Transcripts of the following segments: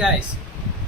guys,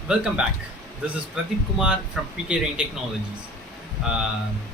welcome back. This is Pradeep Kumar from PK Rain Technologies.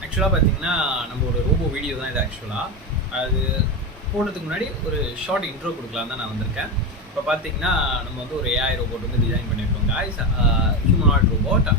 ஆக்சுவலாக பார்த்தீங்கன்னா நம்ம ஒரு ரோபோ வீடியோ தான் இது. ஆக்சுவலாக அது போடுறதுக்கு முன்னாடி ஒரு ஷார்ட் இன்ட்ரோ கொடுக்கலாம் தான் நான் வந்திருக்கேன். இப்போ பார்த்தீங்கன்னா நம்ம வந்து ஒரு AI ரோபோட் வந்து டிசைன் பண்ணியிருக்கோம் காய்ஸ், ஹியூமனாய்ட் ரோபோட்.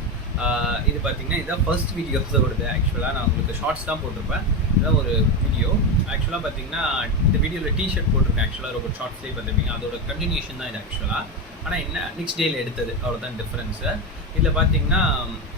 இது பார்த்தீங்கன்னா இதுதான் ஃபர்ஸ்ட் வீடியோஸ் வருது. ஆக்சுவலாக நான் உங்களுக்கு ஷார்ட்ஸ் தான் போட்டிருப்பேன், இதுதான் ஒரு வீடியோ. ஆக்சுவலாக பார்த்தீங்கன்னா இந்த வீடியோவில் டிஷர்ட் போட்டிருக்கேன். ஆக்சுவலாக ரோபோட் ஷார்ட்ஸ்லேயே பார்த்துருப்பீங்க, அதோட கண்டினியூஷன் தான் இது ஆக்சுவலாக. ஆனால் என்ன நெக்ஸ்ட் டேயில் எடுத்தது, அவ்வளோதான் டிஃப்ரென்ஸு. இதில் பார்த்தீங்கன்னா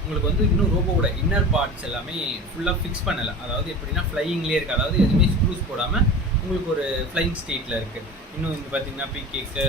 உங்களுக்கு வந்து இன்னும் ரோபோவோட இன்னர் பார்ட்ஸ் எல்லாமே ஃபுல்லாக ஃபிக்ஸ் பண்ணலை. அதாவது எப்படின்னா ஃப்ளையிங்லேயே இருக்குது, அதாவது எதுவுமே ஸ்க்ரூஸ் போடாமல் உங்களுக்கு ஒரு ஃப்ளையிங் ஸ்டேட்டில் இருக்குது. இன்னும் இங்கே பார்த்தீங்கன்னா பிகேக்கு,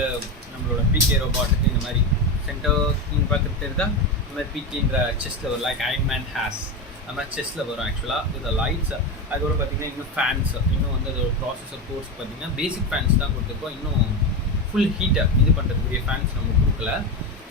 நம்மளோட பிகே ரோபாட்டுக்கு இந்த மாதிரி சென்டர் நீங்கள் பார்த்துட்டு இருந்தால் இந்த மாதிரி பிகேன்ற செஸ்ட்டில் ஒரு லைக் அயன்மேன் ஹேஸ் அந்த மாதிரி செஸ்ட்டில் வரும். ஆக்சுவலாக இது லைட்ஸ், அதோட பார்த்தீங்கன்னா இன்னும் ஃபேன்ஸ், இன்னும் வந்து அதோட ப்ராசஸர் கோர்ஸ் பார்த்தீங்கன்னா பேசிக் ஃபேன்ஸ் தான் கொடுத்துருக்கோம். இன்னும் ஃபுல் ஹீட்டை இது பண்ணுறதுக்குரிய ஃபேன்ஸ் நம்ம கொடுக்கல,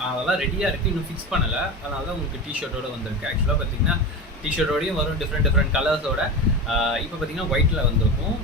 அதெல்லாம் ரெடியாக இருக்குது, இன்னும் ஃபிக்ஸ் பண்ணலை. அதனால தான் உங்களுக்கு டிஷர்ட்டோடு வந்திருக்கு. ஆக்சுவலாக பார்த்தீங்கன்னா டிஷர்ட்டோடையும் வரும் டிஃப்ரெண்ட் கலர்ஸோட. இப்போ பார்த்தீங்கன்னா ஒயிட்டில் வந்திருக்கும்.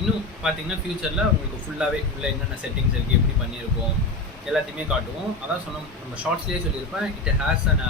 இன்னும் பார்த்தீங்கன்னா ஃப்யூச்சரில் உங்களுக்கு ஃபுல்லாகவே உள்ள என்னென்ன செட்டிங்ஸ் இருக்குது, எப்படி பண்ணியிருக்கோம் எல்லாத்தையுமே காட்டுவோம். அதான் சொன்னோம், நம்ம ஷார்ட்ஸ்லேயே சொல்லியிருப்பேன், it has an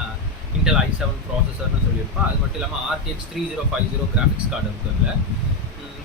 Intel i7 ப்ராசஸர்னு சொல்லியிருப்பேன். அது மட்டும் இல்லாமல் RTX 3050 கிராஃபிக்ஸ் கார்டு இருக்குதுல்ல.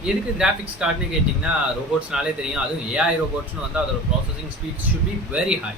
எதுக்கு கிராஃபிக்ஸ் கார்டுன்னு கேட்டிங்கன்னா, ரோபோட்ஸ்னாலே தெரியும், அதுவும் AI ரோபோட்ஸ்னு வந்து அதோட processing speed should be very high.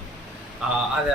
அதை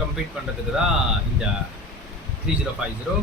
கம்ப்ளீட் பண்ணுறதுக்கு தான் இந்த 3050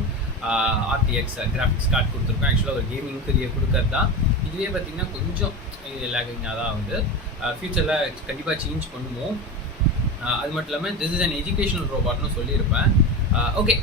RTX கிராஃபிக்ஸ் கார்டு கொடுத்துருக்கோம். ஆக்சுவலாக ஒரு கேமிங்க்கு கொடுக்கறது தான். இதுவே பார்த்திங்கன்னா கொஞ்சம் லேகிங்காக தான் ஆகுது. ஃப்யூச்சரில் கண்டிப்பாக சேஞ்ச் பண்ணுவோம். அது மட்டும் இல்லாமல் திஸ் இஸ் அன் எஜுகேஷனல் ரோபாட்னு சொல்லியிருப்பேன். ஓகே,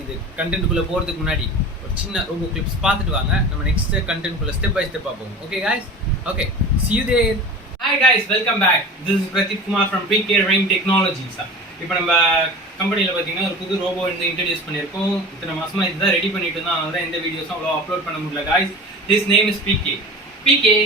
இது கண்டென்ட்டுக்குள்ளே போகிறதுக்கு முன்னாடி ஒரு சின்ன ரோபோ கிளிப்ஸ் பார்த்துட்டு வாங்க, நம்ம நெக்ஸ்ட் கண்டென்ட்குள்ளே ஸ்டெப் பை ஸ்டெப்பாக போவோம். Okay guys, okay, see you there. Hi guys, welcome back. This is Pradeep Kumar from PK Rain Technologies. இப்போ நம்ம கம்பெனியில் பார்த்தீங்கன்னா ஒரு புது ரோபோ வந்து இன்ட்ரடியூஸ் பண்ணியிருக்கோம். இத்தனை மாதமாக இதுதான் ரெடி பண்ணிட்டு இருந்தோம், அதனால தான் எந்த வீடியோஸும் அவ்வளோ அப்லோட் பண்ண முடியல guys. His name is PK. PK,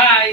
hi.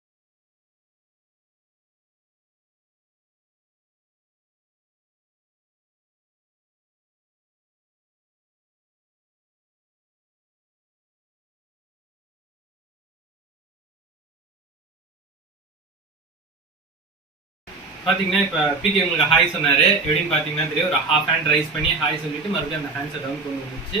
பார்த்தீங்கன்னா இப்போ பிகே உங்களுக்கு ஹாய் சொன்னார். எப்படின்னு பார்த்தீங்கன்னா தெரியும், ஒரு ஹாஃப் ஹேண்ட் ரைஸ் பண்ணி ஹாய் சொல்லிட்டு மறுபடியும் அந்த ஹேண்ட்ஸை டவுன் கொண்டு வந்துச்சு.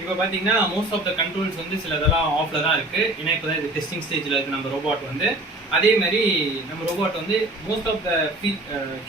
இப்போ பார்த்தீங்கன்னா மோஸ்ட் ஆஃப் த கண்ட்ரோல்ஸ் வந்து சில இதெல்லாம் ஆஃபில் தான் இருக்குது. ஏன்னா இப்போ தான் இது டெஸ்டிங் ஸ்டேஜில் இருக்குது நம்ம ரோபாட் வந்து. அதே மாதிரி நம்ம ரோபாட் வந்து மோஸ்ட் ஆஃப் த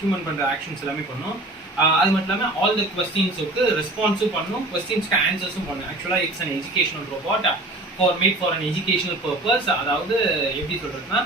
ஹியூமன் பண்ணுற ஆக்ஷன்ஸ் எல்லாமே பண்ணும். அது மட்டும் இல்லாமல் ஆல் த கொஸ்டின்ஸுக்கு ரெஸ்பான்ஸும் பண்ணும், கொஸ்டின்ஸ்க்கு ஆன்சர்ஸும் பண்ணும். ஆக்சுவலாக it's an educational robot made for an educational purpose. அதாவது எப்படி சொல்கிறதுனா,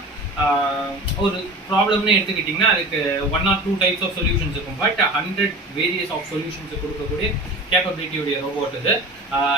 ஒரு ப்ராப்ளம்னு எடுத்துக்கிட்டிங்கன்னா அதுக்கு 1 or 2 டைப்ஸ் ஆஃப் சொல்யூஷன்ஸ் இருக்கும், பட் 100 வேரியஸ் ஆஃப் சொல்யூஷன்ஸ் கொடுக்கக்கூடிய கேப்பபிலிட்டியுடைய ரோபோட் இது.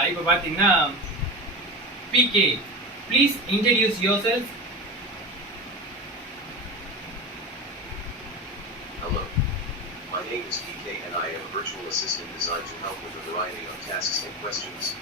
இப்போ பார்த்தீங்கன்னா PK, please introduce your self. Hello, my name is PK and I am a virtual assistant designed to help with a variety of tasks and questions.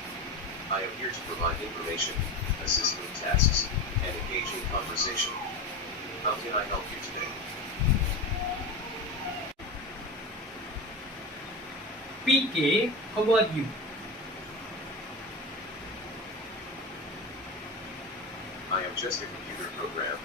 I am here to provide information, assist with tasks, and engage in conversation. How can I help you today? PK, how are you? I am just a computer program,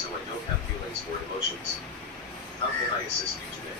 so I don't have feelings or emotions. How can I assist you today?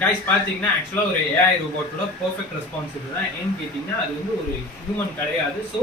Guys பார்த்தீங்கன்னா ஆக்சுவலாக ஒரு AI ரோபோட்டோட perfect response இதுதான். ஏன்னு கேட்டிங்கன்னா அது வந்து ஒரு human கிடையாது. So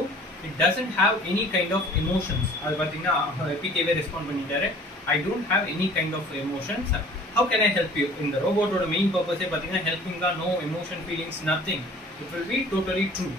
it doesn't have any kind of emotions. அது பார்த்தீங்கன்னா பிகேவே ரெஸ்பாண்ட் பண்ணிட்டாரு, I don't have any kind of emotions. How can I help you? இந்த ரோபோட்டோட மெயின் பர்பஸே பார்த்தீங்கன்னா ஹெல்பிங் தான். No emotion, feelings, nothing. It will be totally true.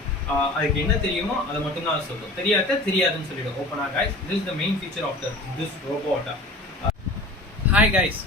அதுக்கு என்ன தெரியுமோ அதை மட்டும்தான் சொல்லும், தெரியாதுன்னு சொல்லிடும் ஓப்பனாக. Guys, this is the main feature of this ரோபோட்டா. ஹாய் கைஸ்,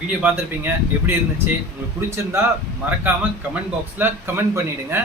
வீடியோ பார்த்துருப்பீங்க, எப்படி இருந்துச்சு? உங்களுக்கு பிடிச்சிருந்தா மறக்காமல் கமெண்ட் பாக்ஸில் கமெண்ட் பண்ணிவிடுங்க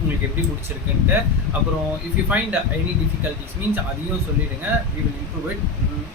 உங்களுக்கு எப்படி பிடிச்சிருக்குன்ட்டு. அப்புறம் if you find any difficulties means அதையும் சொல்லிவிடுங்க, வி வில் இம்ப்ரூவ் இட்.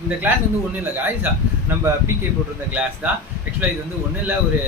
இந்த கிளாஸ் வந்து ஒன்றும் இல்லை காய்ஸ், நம்ம பிகே போட்டிருந்த கிளாஸ் தான். ஆக்சுவலாக இது வந்து ஒன்றும் இல்லை, ஒரு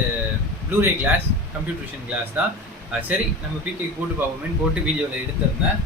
ப்ளூரே கிளாஸ், கம்ப்யூட்டர் கிளாஸ் தான். சரி, நம்ம பிகே போட்டு பார்ப்போமேன்னு போட்டு வீடியோவில் எடுத்திருந்தேன்.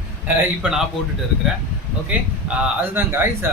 இப்போ நான் போட்டுட்டு இருக்கிறேன். ஓகே, அதுதான் காய்ஸ்.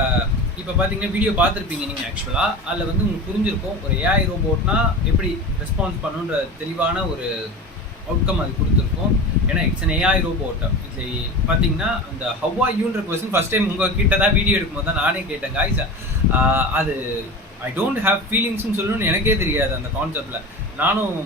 இப்போ பார்த்தீங்கன்னா வீடியோ பார்த்துருப்பீங்க நீங்கள். ஆக்சுவலாக அதில் வந்து உங்களுக்கு புரிஞ்சிருக்கும் ஒரு AI ரோபோட்னா எப்படி ரெஸ்பான்ஸ் பண்ணுன்ற தெளிவான ஒரு அவுட்கம் அது கொடுத்துருக்கோம். ஏன்னா இட்ஸ் அன் ஏஐ ரோபோட். இது பார்த்தீங்கன்னா அந்த ஹவ் ஆர் யூன்ற கொஸ்டின் ஃபர்ஸ்ட் டைம் உங்கள் கிட்ட தான் வீடியோ எடுக்கும்போது தான் நானே கேட்டேன் காய்ஸ். அது ஐ டோன்ட் ஹேவ் ஃபீலிங்ஸ்னு சொல்லணும்னு எனக்கே தெரியாது அந்த கான்செப்டில். நானும்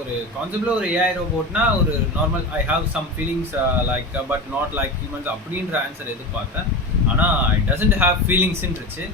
ஒரு கான்செப்டில் ஒரு ஏஐ ரோபோட்னா ஒரு normal I have some feelings like but not like humans அப்படின்ற ஆன்சர் எதிர்பார்த்தேன். ஆனால் ஐ டசன்ட் ஹேவ் ஃபீலிங்ஸ்ன்றுச்சு.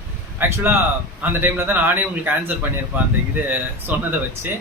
ஆக்சுவலாக அந்த டைமில் தான் நானே உங்களுக்கு ஆன்சர் பண்ணியிருப்பேன் அந்த இது சொன்னதை வச்சு.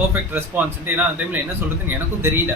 பர்ஃபெக்ட் ரெஸ்பான்ஸ்ன்ட்டு. ஏன்னா அந்த டைமில் என்ன சொல்கிறதுன்னு எனக்கும் தெரியல.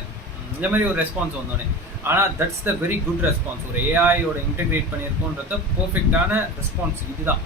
இந்த மாதிரி ஒரு ரெஸ்பான்ஸ் வந்தோடனே. ஆனால் that's the very good response. ஒரு ஏஐயோட இன்டெகிரேட் பண்ணியிருக்கோன்றத பர்ஃபெக்டான ரெஸ்பான்ஸ் இதுதான்.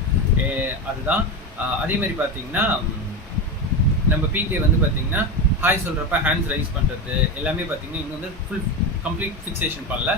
அதுதான். அதே மாதிரி பார்த்தீங்கன்னா நம்ம பிகே வந்து பார்த்தீங்கன்னா ஹாய் சொல்கிறப்ப ஹேண்ட்ஸ் ரைஸ் பண்ணுறது எல்லாமே பார்த்தீங்கன்னா இன்னும் வந்து ஃபுல் கம்ப்ளீட் ஃபிக்ஸேஷன் பண்ணல.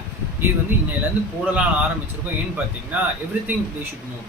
இது வந்து இன்னையிலேருந்து போடலான்னு ஆரம்பிச்சிருக்கோம். ஏன்னு பார்த்தீங்கன்னா every thing they should know.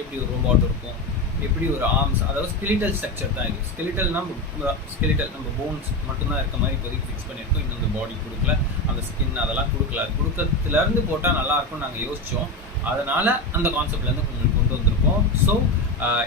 எப்படி ஒரு ரோபோட் இருக்கும், எப்படி ஒரு ஆர்ம்ஸ், அதாவது ஸ்கெலிட்டல் ஸ்ட்ரக்சர் தான் இது. ஸ்கெலிட்டல் நம்ம போன்ஸ் மட்டும்தான் இருக்க மாதிரி இப்போதைக்கு ஃபிக்ஸ் பண்ணியிருக்கோம். இன்னும் அந்த பாடி கொடுக்கல, அந்த ஸ்கின் அதெல்லாம் கொடுக்கல. அது கொடுக்கறதுலேருந்து போட்டால் நல்லாயிருக்கும்னு நாங்கள் யோசித்தோம். அதனால் அந்த கான்செப்ட்லேருந்து உங்களுக்கு கொண்டு வந்திருக்கோம். ஸோ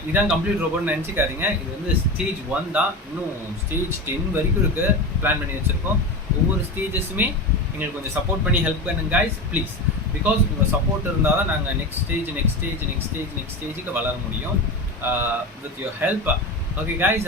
இதான் கம்ப்ளீட் ரோபோட்னு நினச்சிக்காதீங்க. இது வந்து ஸ்டேஜ் 1 தான். இன்னும் ஸ்டேஜ் 10 வரைக்கும் இருக்குது பிளான் பண்ணி வச்சுருக்கோம். ஒவ்வொரு ஸ்டேஜஸுமே எங்களுக்கு கொஞ்சம் சப்போர்ட் பண்ணி ஹெல்ப் பண்ணுங்க கைஸ் ப்ளீஸ். பிகாஸ் உங்கள் சப்போர்ட் இருந்தால் தான் நாங்கள் நெக்ஸ்ட் ஸ்டேஜுக்கு வளர முடியும். With your help. Okay guys,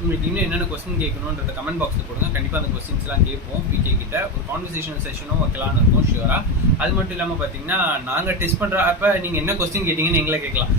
உங்களுக்கு இன்னும் என்னென்ன கொஸ்டின் கேட்கணுன்றத கமெண்ட் பாக்ஸில் கொடுங்க. கண்டிப்பாக அந்த கொஸ்டின்ஸ்லாம் கேட்போம் பிகே கிட்ட. ஒரு கான்வர்சேஷனல் செஷனும் வைக்கலான்னு இருக்கும் ஷியூராக. அது மட்டும் இல்லாமல் பார்த்தீங்கன்னா நாங்கள் டெஸ்ட் பண்ணுற அப்போ நீங்கள் என்ன கொஸ்டின் கேட்டிங்கன்னு எங்களை கேட்கலாம்.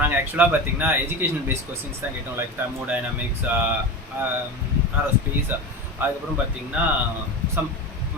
நாங்கள் ஆக்சுவலாக பார்த்தீங்கன்னா எஜுகேஷனல் பேஸ்ட் கொஸ்டின்ஸ் தான் கேட்டோம். லைக் தெர்மோடைனமிக்ஸ், ஏரோஸ்பேஸ், அதுக்கப்புறம் பார்த்தீங்கன்னா some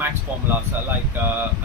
maths formulas like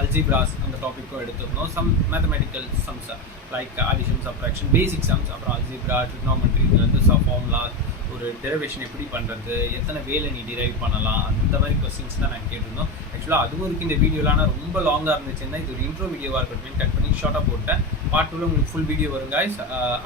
algebras அந்த டாப்பிக்கும் எடுத்துருந்தோம். Some mathematical sums like addition, subtraction, basic sums, அப்புறம் அல்ஜிப்ரா, ட்ரிக்னாமெட்ரி, இதுலேருந்து ஃபார்முலாஸ், ஒரு டெரிவேஷன் எப்படி பண்ணுறது, எத்தனை வேலை நீ டிரைவ் பண்ணலாம், அந்த மாதிரி கொஸ்டின்ஸ் தான் நாங்கள் கேட்டிருந்தோம். ஆக்சுவலாக அதுவும் இருக்குது இந்த வீடியோலாம். ரொம்ப லாங்காக இருந்துச்சுன்னா இது ஒரு இன்ட்ரோ வீடியோவாக இருக்கட்டும் கட் பண்ணி ஷார்ட்டாக போட்டேன். பார்ட் 2 உங்களுக்கு ஃபுல் வீடியோ வரும் guys.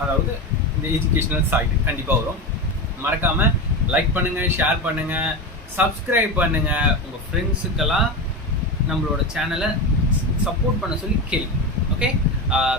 அதாவது இந்த எஜுகேஷனல் சைடு கண்டிப்பாக வரும். மறக்காமல் லைக் பண்ணுங்கள், ஷேர் பண்ணுங்கள், சப்ஸ்கிரைப் பண்ணுங்கள். உங்கள் ஃப்ரெண்ட்ஸுக்கெல்லாம் நம்மளோட சேனலை சப்போர்ட் பண்ண சொல்லி கேளுங்க. ஓகே,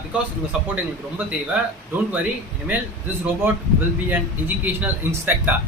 பிகாஸ் உங்கள் சப்போர்ட் எங்களுக்கு ரொம்ப தேவை. டோன்ட் வரி, இனிமேல் this robot will be an educational instructor.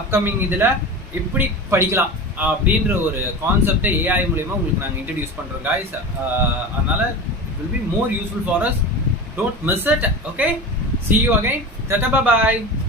Upcoming இதில் எப்படி படிக்கலாம் அப்படின்ற ஒரு கான்செப்டை ஏஐ மூலமா உங்களுக்கு நாங்கள் இன்ட்ரடியூஸ் பண்ணுறோம் guys. அதனால் it will be more useful for us. Don't miss it. Okay, see you again. Tata, bye bye.